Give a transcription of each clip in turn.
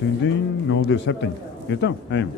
027. Ir tev? Ejam.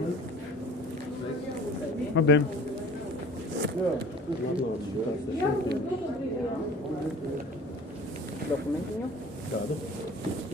Labdien. Dokumentiņu? Kādu?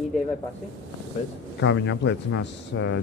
ID vai pasi? Pēc? Kā viņi apliecinās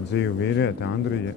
dzīvu vīrieti, Andriju,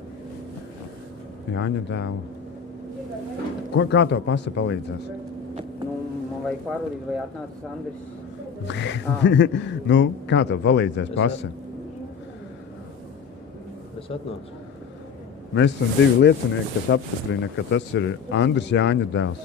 Jāņa dēlu? Kā tev pasta palīdzēs? Nu, man vajag pārbaudīt, vai atnācis Andris. Nu, kā tev palīdzēs pasta? Es atnācu. Mēs esam divi liecinieki, kas apstiprina, ka tas ir Andris Jāņa dēls.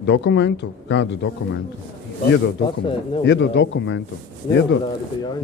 Dokumentu? Kādu dokumentu? Iedod dokumentu. Iedod dokumentu.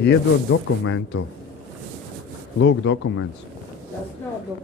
Iedod dokumentu. Lūk, dokuments.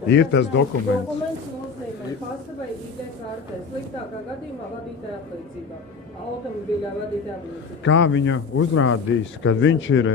Ir tas dokuments. Dokuments nozīmē pasa vai ID kartē. Sliktākā gadījumā vadītāja apliecībā. Automobiļā vadītāja apliecībā. Kā viņa uzrādīs, kad viņš ir...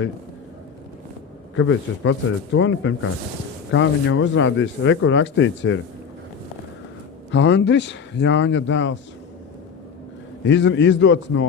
Kāpēc jūs paceļat toni pirmkārt? Kā viņa uzrādīs? Rekur rakstīts ir Andris Jāņa dēls. Izdots no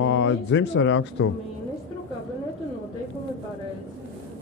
dzimtsarakstu. Ministru kabinetu noteikumi paredz,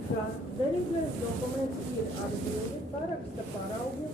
ka derīgais dokuments ir atbildi, paraksta paraugu,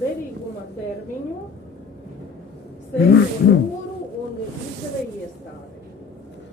derīguma termiņu, sēžu numuru un izdevēja iestādi.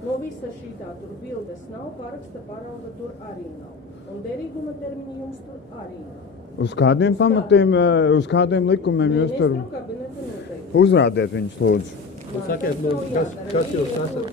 No visa šitā tur bildes nav, paraksta parauga tur arī nav. Un derīguma termiņi jums tur arī nav. Uz kādiem pamatiem, uz kādiem likumiem jūs tur Ministru kabinetu noteikumi. uzrādiet viņus, lūdzu? Un sakiet, lūdzu, kas jūs esat?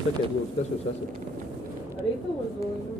Sakiet, lūdzu, kas jūs esat? Arī tu uzlūdzu.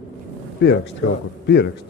Pierakst kaut kur. Pierakst.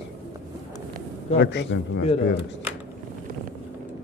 Kā Ekstiem, pierakst.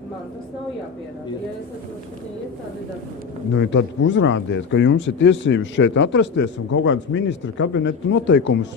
Man tas nav jāpierāda. Ja es esmu šitie iestādi darbību. Nu, tad uzrādiet, ka jums ir tiesības šeit atrasties un kaut kādas ministra kabineta noteikumus.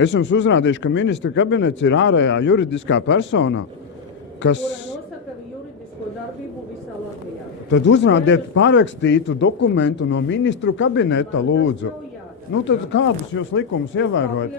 Es jums uzrādīšu, ka ministra kabinets ir ārējā juridiskā persona, kas... Darbību visā Latvijā. Tad uzrādiet parakstītu dokumentu no ministru kabineta, lūdzu. Nu, tad kādus jūs likumus ievērojat?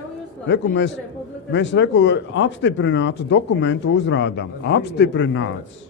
Mēs apstiprinātu dokumentu uzrādām. Apstiprināts.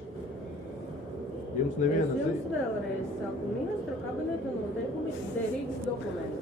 Jums Es neviena jums vēlreiz saku, ministru kabineta noteikumi derīgs dokuments.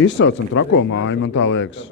Izsaucam trako māju, man tā liekas.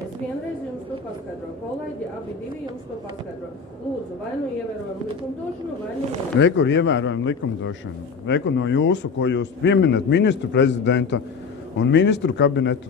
Es vienreiz jums to paskaidroju. Kolēģi, abi divi jums to paskaidroju. Lūdzu, vai nu ievērojam likumdošanu, vai nu nevienam. Rekur ievērojam likumdošanu. Rekur no jūsu, ko jūs pieminat, ministru prezidenta un ministru kabinetu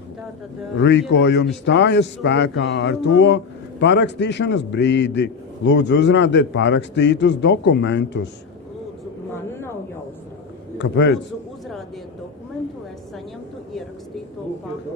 rīkojumi stājas spēkā ar to parakstīšanas brīdi. Lūdzu, uzrādiet parakstītus dokumentus. Lūdzu, man nav jāuzrāda. Kāpēc? Lūdzu, uzrādiet dokumentu, lai es saņemtu ierakstīto faktu.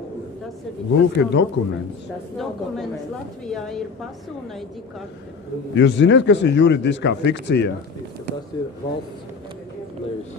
Lūk, ir dokuments. Dokuments Latvijā ir pasa un ID karte. Jūs zināt, kas ir juridiskā fikcija? Tas ir valsts, nevis.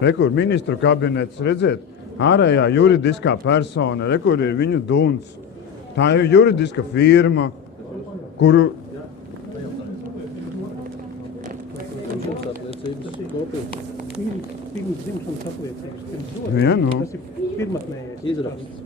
Rekur ministru kabinets, redziet, ārējā juridiskā persona, rekur ir viņu duns. Tā ir juridiska firma, kuru... Jums apliecības kopija. Pirms dzimšanas apliecības, pirms dodas. Ja, nu. Tas ir pirmatnējais. Izraksts.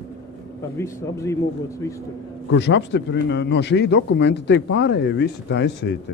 Tad viss apzīmogots, viss tur. Kurš apstiprina, no šī dokumenta tiek pārējie visi taisīti.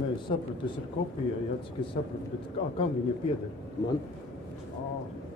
Nē, es sapratu, tas ir kopija, ja, cik es sapratu, bet kam viņa pieder? Man?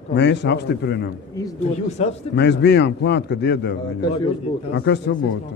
Mēs apstiprinām. Jūs apstiprināt? Mēs bijām klāt, kad iedeva viņu. Kas jūs būtu? Kas tu būtu?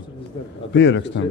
Pierakstam.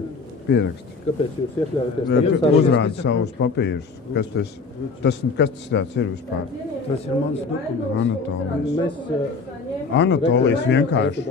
Pieraksti. Kāpēc jūs iekļaujaties? Uzrādi savus papīrus. Kas tas tāds ir vispār? Tas ir mans dokuments. Anatolijas. Mēs Anatolijas vienkārši.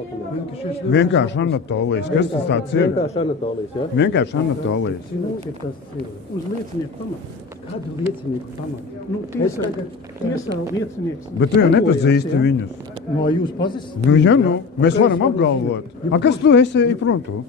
Vienkārši Anatolijas. Kas tas tāds ir? vienkārši Anatolijas, ja? Vienkārši Anatolijas. Cik tas ir? Uz liecinieku pamatu. Kādu liecinieku pamatu? Nu, tiesā liecinieks. Bet tu jau nepazīsti viņus. No jūs pazīstat? Nu, ja nu, mēs varam apgalvot. Kas tu esi prom tu?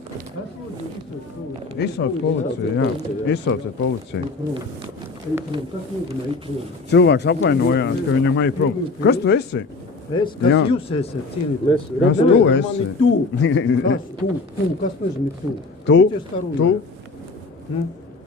Izsauc policiju, jā. Izsauciet policiju. Cilvēks apvainojās, ka viņam ej prom. Kas tu esi? Es? Kas Jā. jūs esat, cienītājs? Kas tu esi? Tu. Kas? Kas nozīmē tu?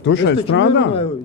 Tu šeit strādā?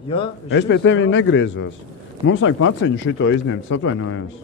Jā. Es pie tevi negriezos. Mums vajag paciņu šito izņemt, atvainojos.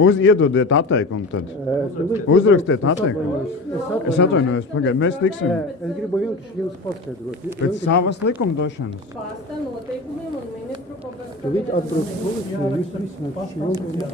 Iedodiet atteikumu tad. Uzrakstiet atteikumu. Es atvainojos, pagaid, mēs tiksim. Es gribu vienkārši jums paskaidrot. Pēc savas likumdošanas. Pasta noteikumiem un ministru Tūlīt atbrauc policija un visu risināt šo.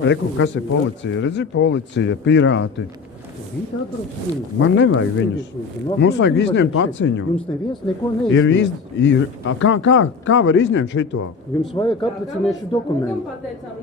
Reku, kas ir policija? Redzi, policija, pirāti. Tūlīt atbrauc policija. Man nevajag viņus. Mums vajag izņemt paciņu. Jums neviens neko Ir neizsniedz. kā var izņemt šito? Jums vajag aplicinēšu dokumentu. Mēs pateicām,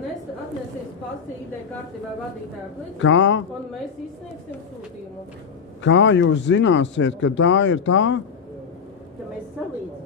atnesies pasi ID karti vai vadītāja apliecību. Kā? Un mēs izsniegsim sūtījumu. Kā jūs zināsiet, ka tā ir tā? Ka mēs salīdzināsim.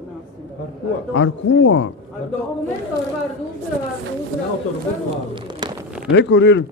Ar ko? Ar dokumentu, ar vārdu uzrādu. Re, kur ir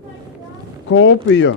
kopija.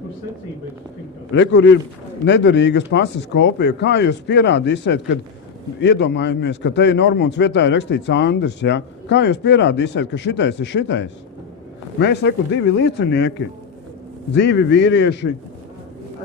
Tur secība ir stingrāk. Re, kur ir nederīgas pasas kopija. Kā jūs pierādīsiet, kad iedomājamies, ka te ir Normunds vietā ir rakstīts Andris, ja? Kā jūs pierādīsiet, ka šitais ir šitais? Mēs, reku, 2 liecinieki, dzīvi vīrieši,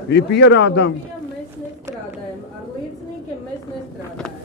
ir pierādām. Ar kopijām mēs nestrādājam, ar lieciniekiem mēs nestrādājam.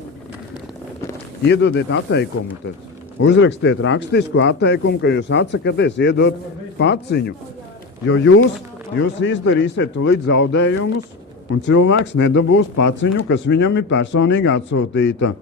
Iedodiet atteikumu tad. Uzrakstiet rakstisku atteikumu, ka jūs atsakaties iedot paciņu. Jo jūs izdarīsiet tūlīt zaudējumus, un cilvēks nedabūs paciņu, kas viņam ir personīgi atsūtīta.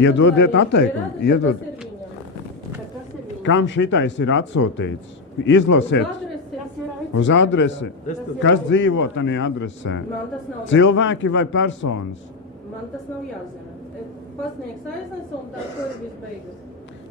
Iedodiet atteikumu. Iedod. Kam šitais ir atsūtīts? Izlasiet uz adresi. Kas dzīvo tajā adresē? Man tas nav Cilvēki vai personas? Man tas nav jāzina. Pasniegs aiznes un tā tur ir visbeigas.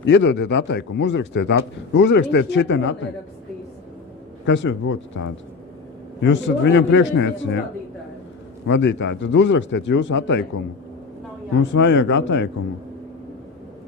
Iedodiet atteikumu, uzrakstiet šitien neko atteikumu. nerakstīs. Kas jūs būtu tādi? Jūs esat viņam priekšnieci, ja? Vadītāji, tad uzrakstiet jūsu atteikumu. Mums vajag atteikumu.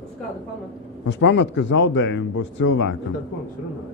Uz kādu pamatu? Uz pamata, ka zaudējumi būs cilvēkam. Ar ko mums runāja?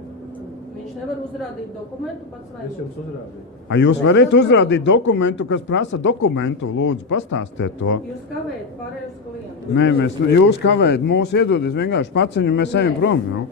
Viņš nevar uzrādīt dokumentu pats vai Es jums uzrādīju. A jūs varat uzrādīt dokumentu, kas prasa dokumentu? Lūdzu, pastāstiet to. Jūs kavējat pārējos klientus. Nē, jūs kavējat mūs, iedodiet vienkārši paciņu, mēs ejam prom. Nu?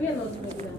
Viennozīmīgi ne.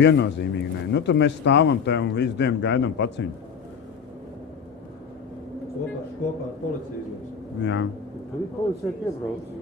Viennozīmīgi nē. Nu, tad mēs stāvam te un visu dienu gaidām paciņu. Kopā ar policiju izlūs. Jā. Tūlīt policija piebrauc.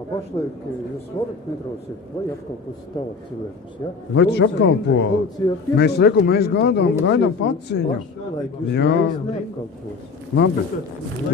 A pašlaik jūs varat netraucēt, vai apkalpos tālāk cilvēkus, ja? Vai taču apkalpo? Policija piebrauc. Mēs gaidām paciņu. Pašlaik jūs Jā. neapkalpos. Labi,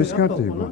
viss kārtībā.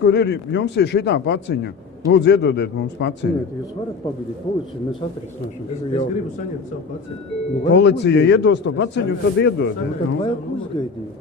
Kur ir, jums ir šitā paciņa? Lūdzu, iedodiet mums paciņu. Jūs varat pagaidīt policiju, mēs atrisināsim. Es gribu saņemt savu paciņu. Policija iedos to paciņu, tad iedod. Tad vajag uzgaidīt.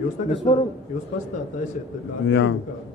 Jūs tagad Mēs varam- jūs pastāt taisiet kā Jā.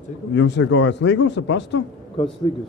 citu? Jums ir kaut kāds līgums ar pastu? Kāds līgus?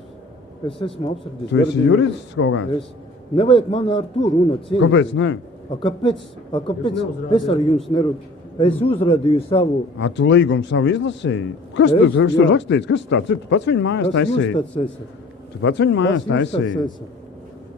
Es esmu apsardzis. Tu esi jurists kaut kāds? Es nevajag man ar to runāt. cienīt. Kāpēc ne? Kāpēc? neuzrādījāt. Es ar jums nerunāju. Es uzrādīju savu. A, tu līgumu savu izlasīji? Kas Es, tur jā. rakstīts? Kas tāds ir? Tu pats viņu mājās Kas jūs taisīji? tāds esat? Tu pats viņu mājās Kas jūs tāds taisīji? esat?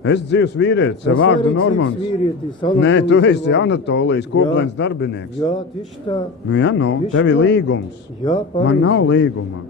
Es dzīvs vīrietis, ar vārdu Normands. Nē, tu esi Anatolijas Koplens darbinieks. Jā, tieši tā. Nu, jā, nu, Tieši tev ir tā. līgums. Jā, Man nav līguma.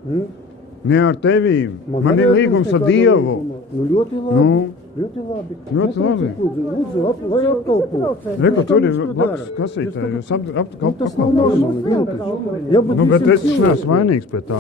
Ne ar tevīm. Man ir arī līgums ar nekāda Dievu. līguma. Nu, ļoti labi. Nu. Ļoti labi. Ļoti labi. Lūdzu, lai apkalpo. Reku, tur ir Ko jūs blakus darat? kasītē. Jūs Nu, tas nav apkalpos. normāli. vienkārši. Ja, Nu, bet es taču cilvēki- neesmu vainīgs pie tā.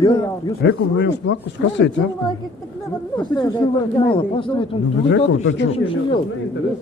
Jā, jūs Reku, jūs blakus kasīte apkalpos. Kāpēc jūs nevarat malā pastāvēt un Nu, bet tūlīt reku, atrisināt taču- šo jautājumu?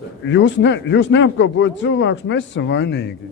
Jūs neapkalpojat cilvēkus, mēs esam vainīgi.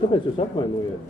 Kāpēc jūs apvainojat?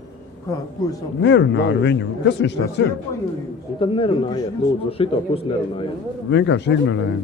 Kā, ko jūs apkalpojat? Nerunā ar viņu. Kas viņš tāds ir? Nu, tad nerunājiet, lūdzu, uz šito pusi nerunājiet. Vienkārši ignorējam.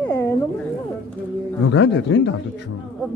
Nē, nu, Nu, gaidiet rindā taču.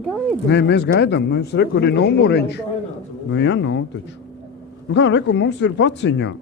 gaidu. Nē, mēs gaidām. Mums reku ir numuriņš. Nu, jā, nu, taču. Nu, kā reku mums ir paciņā?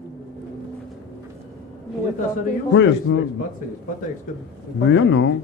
Tas arī jūs Ko jūs, teiksiet, nu- paciņas, pateiks, ka... Nu, jā, nu.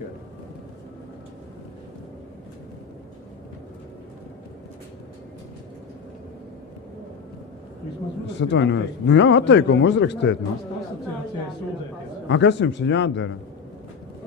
Es atvainojos. Nu jā, atteikumu uzrakstiet. Nu. Asociācijai sūdzēties. A, kas jums ir jādara?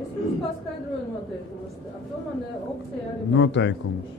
Es jums paskaidroju noteikumus. Ar to man opcija arī. Noteikumus.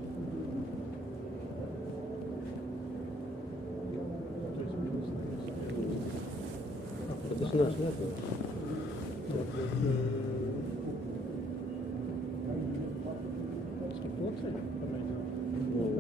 Bet es neesmu neatvērt.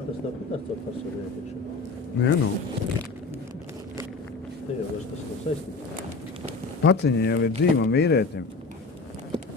Tas tāpat tas caur pasauli iekšā. Nu, jā, nu. Te jau vairs tas nav saistīts. Paciņa jau ir dzīvam vīrietim.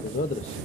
Tas Adresi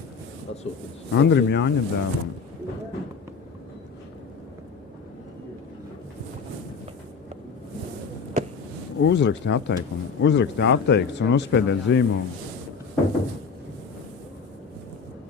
atsūtīts. Andrim Jāņa dēlam. Uzraksti atteikumu. Uzraksti atteikts un uzspiediet zīmogu.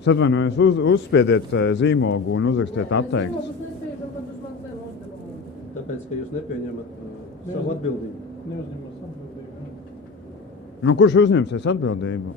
Es atvainojos, uzspiediet zīmogu un uzrakstiet atteikts. Tāpēc, ka jūs nepieņemat savu atbildību. Neuzņemos atbildību. Nu, kurš uzņemsies atbildību?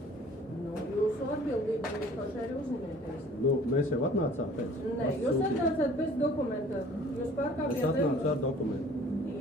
Jūsu atbildību jūs paši arī uzņemieties. Nu, mēs jau atnācām pēc. Nē, jūs atnācāt bez dokumenta. Jūs Es pārkāpjat atnācu ar dokumentu.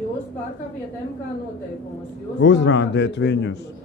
Jūs pārkāpjat MK noteikumus. Jūs Uzrādiet pārkāpjat viņus. likumus.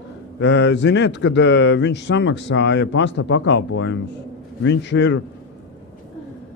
Ziniet, kad viņš samaksāja pasta pakalpojumus, viņš ir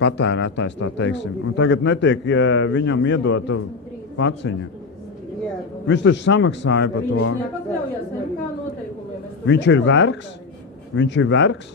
patērētājs, tā teiksim. Un tagad netiek viņam iedota paciņa. Viņš taču samaksāja par to. Viņš nepakļaujās MK noteikumiem. Es to Viņš ir nevaru vergs? darīt. Viņš ir vergs?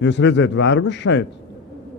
Jūs redzat vergus šeit?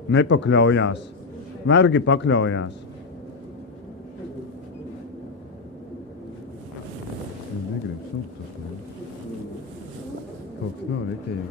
Nepakļaujās. Vergi pakļaujās. Viņi negrib sūkt uz to. Kaut kas nav ritīgi.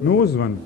Nu uzvan.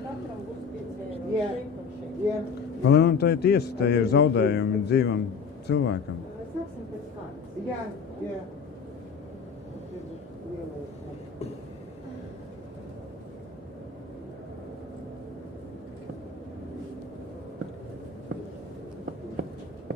Katram būs 5 eiro. Palielam, tā ir tiesa, tā ir zaudējumi dzīvam cilvēkam. Sāksim pēc kārtas. Jā.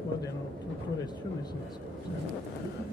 Vadien, toreiz čurnisnēs.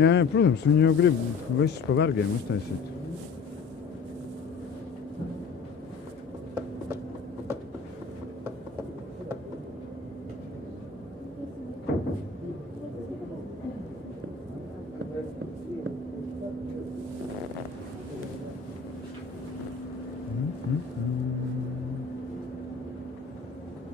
Jā, protams, viņi jau grib visus pa vergiem uztaisīt.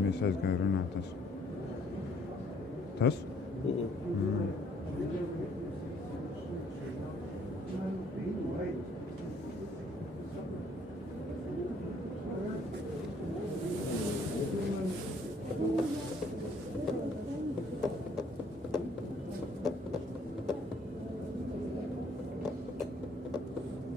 Viņš aizgāja runāt tas. Tas?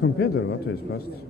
Kam pieder Latvijas pasts?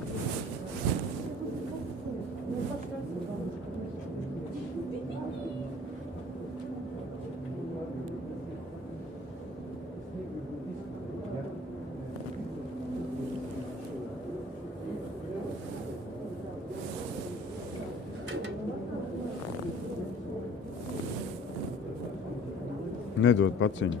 Nedod paciņu.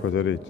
Ko darīt?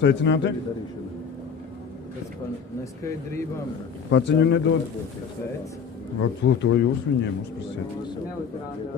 Sveicināti. Pēc par neskaidrībām. Paciņu nedod. Kāpēc? To jūs viņiem uzprasiet. Neuzrāda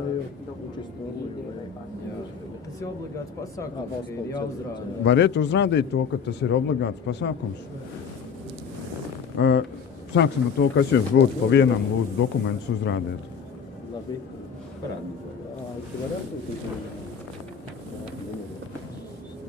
dokumentu ID vai pasi. Jā, tas ir obligāts pasākums, ka ir jāuzrāda. Variet uzrādīt to, ka tas ir obligāts pasākums? Sāksim ar to, kas jums būtu pa vienam lūdzu dokumentus uzrādīt. Labi. Parādīt. Tu vari atsūtīt?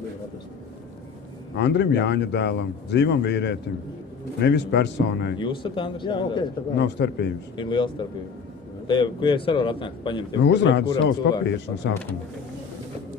Nevar atrast. Andrim Jāņa dēlam, dzīvam vīrietim, nevis personai. Jūs esat Andris? Jā, ok. Tā kā. Nav starpības. Ir liela starpība. Te jau, ko es varu atnākt, paņemt? Nu, uzrādi savus papīrus no sākuma.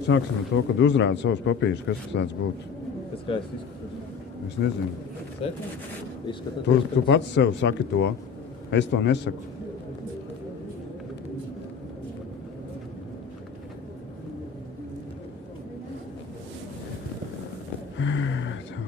Sāksim ar to, kad uzrādi savus papīrus, kas tas tāds būtu. Pēc kā es izskatos? Es nezinu. Izskatās, Tu pats sev saki to. Es to nesaku.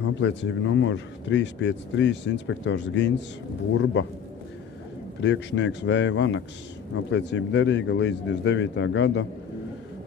Apliecība numur 353, inspektors Gins Burba, priekšnieks V. Vanaks. Apliecība derīga līdz 29. gada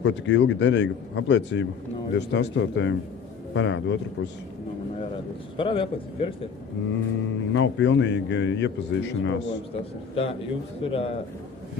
Ko tik ilgi derīga apliecība? 28. parāda otru pusi. Man jārāda. Jūs parādi apliecību, pierakstiet? Nav pilnīgi iepazīšanās. Tas ir. Tā, jums tur...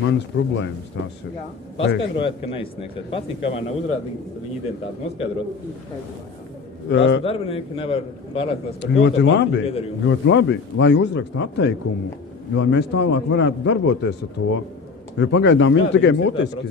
Manas problēmas tās ir. Paskaidrojat, ka neizsniegsiet. Pats kamēr nav uzrādīts viņa identitāti noskaidrot. Tās darbinieki nevar pārliecināties par Ļoti labi, ļoti labi, lai uzraksta atteikumu, lai mēs tālāk varētu darboties ar to. Jo pagaidām viņi tikai mutiski.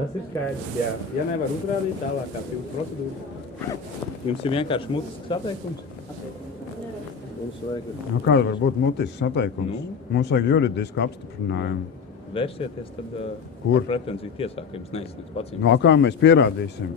Tas ir skaidrs, jā. Ja nevar uzrādīt tālāk, kāds jūsu procedūra. Jums ir vienkārši mutisks atteikums? Kāda var būt mutisks atteikums? Mums vajag juridisku apstiprinājumu. Vērsieties tad Kur? pretenziju tiesā, ka jums neizsniegs paciņu. Kā mēs pierādīsim?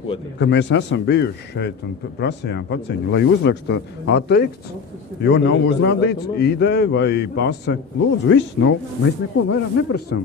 Kodī? Ka mēs esam bijuši šeit un prasījām paciņu, lai uzraksta atteikts, jo nav uzrādīts ID vai pase. Lūdzu, viss, mēs neko vairāk neprasam.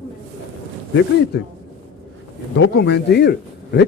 Piekrīti? Dokumenti ir.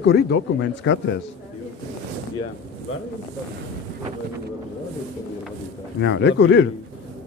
Kur ir dokumenti, skaties. Jā. Jā, kur ir.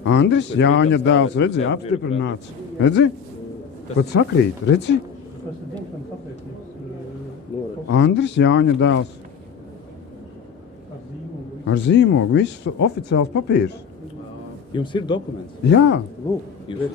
Andris Jāņa dēls, redzi, apstiprināts. Redzi? Pat sakrīt, redzi? Andris Jāņa dēls. Ar zīmogu, viss oficiāls papīrs. Jums ir dokuments? Jā. Jūsu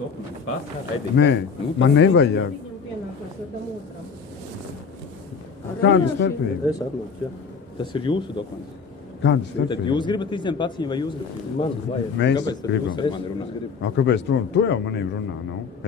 dokuments pasā? Nē, man nevajag. Kāda starpība? Es atnācu, jā. Tas ir jūsu dokuments. Kāda Tad starpība? jūs gribat izņemt paciņu vai jūs gribat? Man vajag. Mēs Kāpēc tad gribam. jūs ar mani runājat? Kāpēc tu jau manīm runā?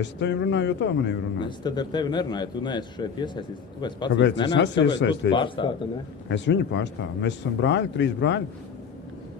Es tevi runāju, jo tu manīm runā. Es tad ar tevi nerunāju, tu neesi šeit iesaistīts. Tu pēc Kāpēc paciņas es nenāc, esmu kāpēc tu iesaistīts? pārstāvi? Es viņu pārstāvu. Mēs esam brāļi, 3 brāļi.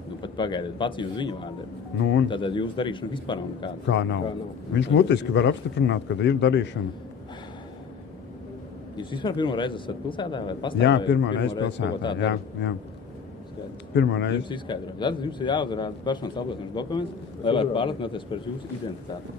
Nu, pat pagaidiet, paciņu uz viņu vārdu. Nu, un Tad jūsu darīšana vispār nav nekāda. kā nav? Viņš mutiski var apstiprināt, kad ir darīšana. Jūs vispār pirmo reizi esat pilsētā vai pastāvē? Jā, pirmā reize pilsētā. Jā. Pirmā reize. Jums izskaidrojums. Tad jums ir jāuzrāda personas apliecības dokuments, lai varētu pārliecināties par jūsu identitāti.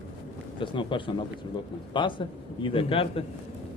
Tas nav personas apliecības dokuments. Pase, ID karte,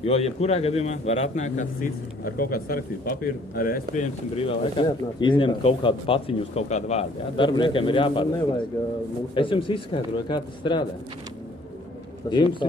jo jebkurā gadījumā var atnākt kāds cits ar kaut kādu sarakstītu papīru, arī es pieņemsim brīvā laikā, izņemt kaut kādu paciņu uz kaut kādu vārdu. Ja? Darbiniekiem ir jāpārliecināties. Es jums izskaidroju, kā tas strādā. Jums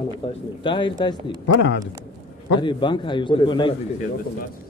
tā ir taisnība. Parādi. Arī bankā jūs neko neizdarīsiet bez pases.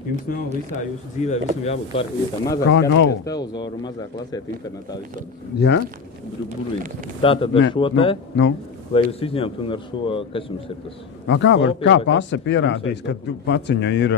Jums nav visā jūsu dzīvē visam jābūt parakstītām. Mazāk Kā nav? skatīties televizoru, mazāk lasiet internetā visādas Jā? burvības. Tātad ar šo te, lai jūs izņemtu un ar šo, kas jums ir tas? Kā pase pierādīs, ka tu paciņa ir...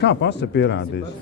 Kā pase pierādīs?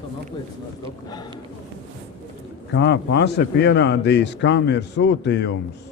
Kā pase pierādīs, kam ir sūtījums?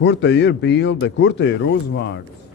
Kur te ir bilde, kur te ir uzvārds?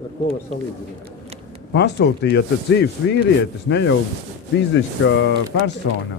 Ar ko var salīdzināt? Pasūtīja te dzīves vīrietis, ne jau fiziska persona.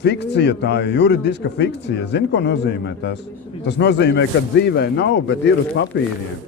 Fikcija tā ir, juridiska fikcija. Zini, ko nozīmē tas? Tas nozīmē, ka dzīvē nav, bet ir uz papīriem.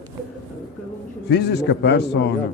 Fiziska persona.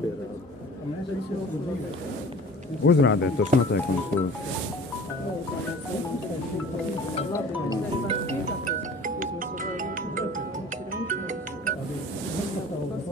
Uzrādiet tos noteikumus, lūdzu.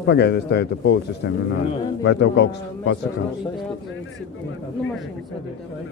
Pagaidiet, es tagad ar policistiem runāju. Vai tev kaut kas pasakāms? Nu, mašīnas vadītāja.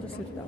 Tas ir tā.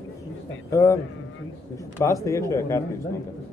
Pasta iekšējā kārtības noteikti.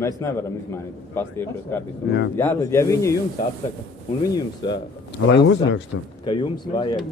Mēs nevaram izmainīt pasta iekšējās kārtības. Jā. Jā, tad ja viņi jums atsaka un viņi jums Lai uzraksta. Ka jums vajag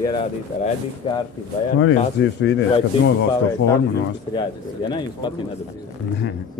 ierādīt ar ID karti vai ar Arī pasi, dzīves vīrietis, vai kad citu novelk to paveikt, formu tad jums nost. tas ir jāizdarīt. Ja ne, jums pats nedarīs.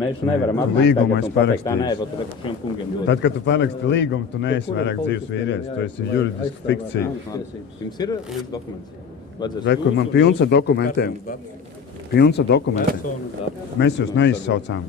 Mēs nevaram atnākt Līgumu tagad es un pateikt, tā nē, parakstīšu. bet tagad šiem punktiem ļoti. Tad, kad tu paraksti līgumu, tu neesi vairāk dzīves vīrietis, tu esi juridiska fikcija. Jums ir līdz dokuments? Reku, man pilns ar dokumentiem. Pilns ar dokumentiem. Personu dati. Mēs jūs neizsaucām.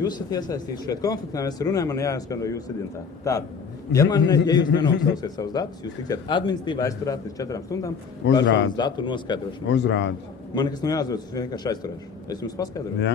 Jūs esat iesaistīti šeit konfliktā, mēs runājam, man jāizskano jūsu identitāti. Tātad, ja jūs nenosauksiet savus datus, jūs tiksiet administratīvi aizturēt līdz 4 stundām personas datu noskaidrošanu. Uzrādi. Man nekas nav jāuzrāda, es vienkārši aizturēšu. Es jums paskaidrošu. Ja?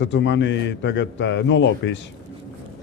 Tad tu mani tagad nolaupīsi.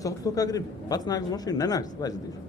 Sauc to, kā gribi. Pats nāk uz mašīnu, nenāks uz aizadīšu.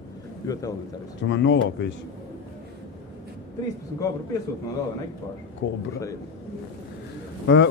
Ļoti elementāri. Tu mani nolaupīsi. 13 kobru piesūt no vēl viena ekipāža. Kobra.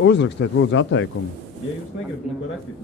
Uzrakstiet, lūdzu, atteikumu. Ja jūs negribat neko rakstīt,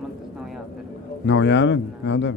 Man tas nav jādara. Nav jādara?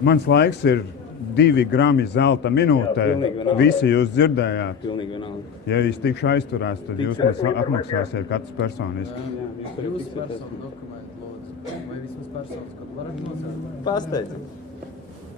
Mans laiks ir 2 grami zelta minūtē. pilnīgi vienalga. Visi jūs dzirdējāt. Pilnīgi vienalga. Ja es tikšu aizturēts, tad jūs man apmaksāsiet katrs personiski. Jūs personu dokumentu lūdzu. Vai vismaz personas, kad varat nosaukt? Pasteidz.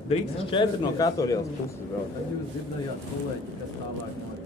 Drīkst 4 no Katorielas puses vēl. Tad jūs dzirdējāt kolēģi, kas tālāk notiks.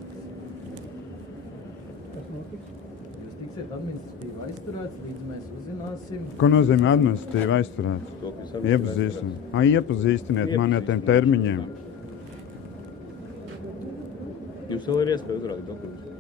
Jūs tiksiet administratīvi aizturēts, līdz mēs uzzināsim. Ko nozīmē administratīvi aizturēts? Iepazīstiniet. Iepazīstiniet mani ar tiem termiņiem. Jums vēl ir iespēja uzrādīt dokumentus.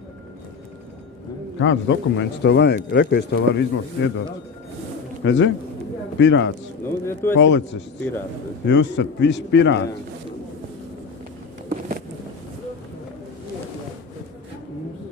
Kādus dokumentus tev vajag? Reku, es tev varu izlasīt iedot. Redzi? Pirāts. Nu, ja tu esi Policists. pirāts. Jūs esat visi pirāti.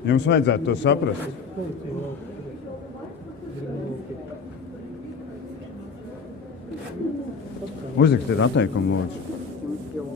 Jums vajadzētu to saprast. Uzrakstiet atteikumu, lūdzu. Jums jau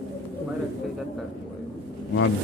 vairāk šeit atkārtoju. Labi.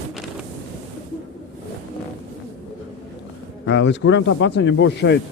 Līdz kuram tā paciņa būs šeit?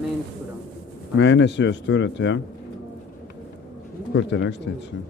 Mēnesi kurām. Mēnesi jūs turat, jā? Kur te rakstīts? Jā?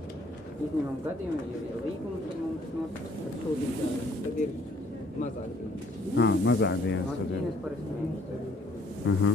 Izņemam gadījumu, ja ir līgums ar mums sūtītājiem, tad ir mazāk dienas. Mazāk dienas No tad ir. dienas parasti mēnesi. Aha.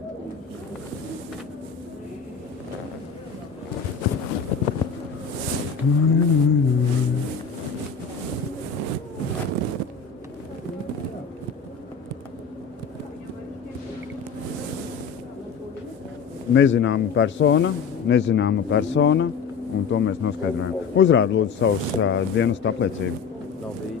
Nezināma persona, un to mēs noskaidrojam. Uzrāda lūdzu savus dienestu apliecību. Nav līdzi.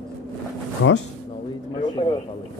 Kas? Nav līdzi mašīnā palikt.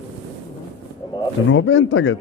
Tu nopietni tagad?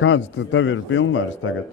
Kādas tev ir pilnvaras tagad?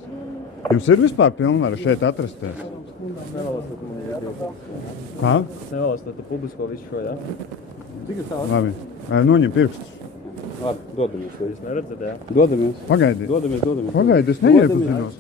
Jums ir vispār pilnvara šeit atrasties? Nevēlos, ka man ir iebilst. Kā? Nevēlos, ka tu publisko visu šo, jā? Labi. Noņem pirkstus. Labi, dodamies. Jūs neredzat, jā? Dodamies. Pagaidi. Dodamies. Pagaidi, es neiepazinos.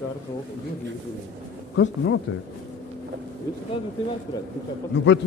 Kas tu notiek? Jūs esat administratīvi aizturēti. Nu, bet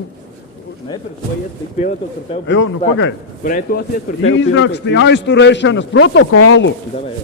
Neprasījiet, tik pielietots par tevi. Jo, nu pagaidi. Pretosies par tevi. Izrakstīja aizturēšanas protokolu. Davai.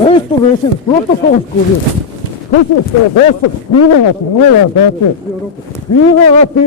Aizturēšanas protokols, kur ir. Kas jūs tev esat privāti nolādāties? Privāti,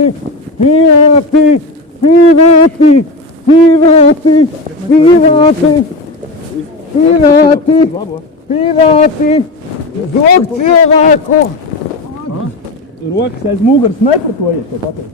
privāti, privāti, privāti, privāti, privāti, privāti, dod cilvēku! Rokas aiz muguras nepratojies, to pateikt.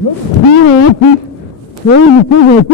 Privāti, privāti,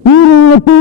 privāti,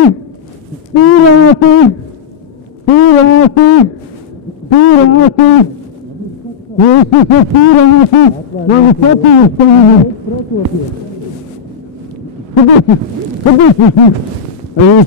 privāti, privāti, jūs esat privāti, mani patīstāvi. Kāpēc jūs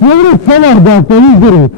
nevarat savādāk to izdarīt?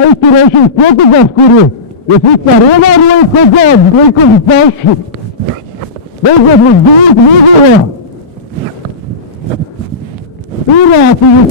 Aizturēšanas protokols, kur ir? Jūs vispār ievērojat kaut kādus likumus paši. Beidzot mums dūt mugurā. Pirāti jūs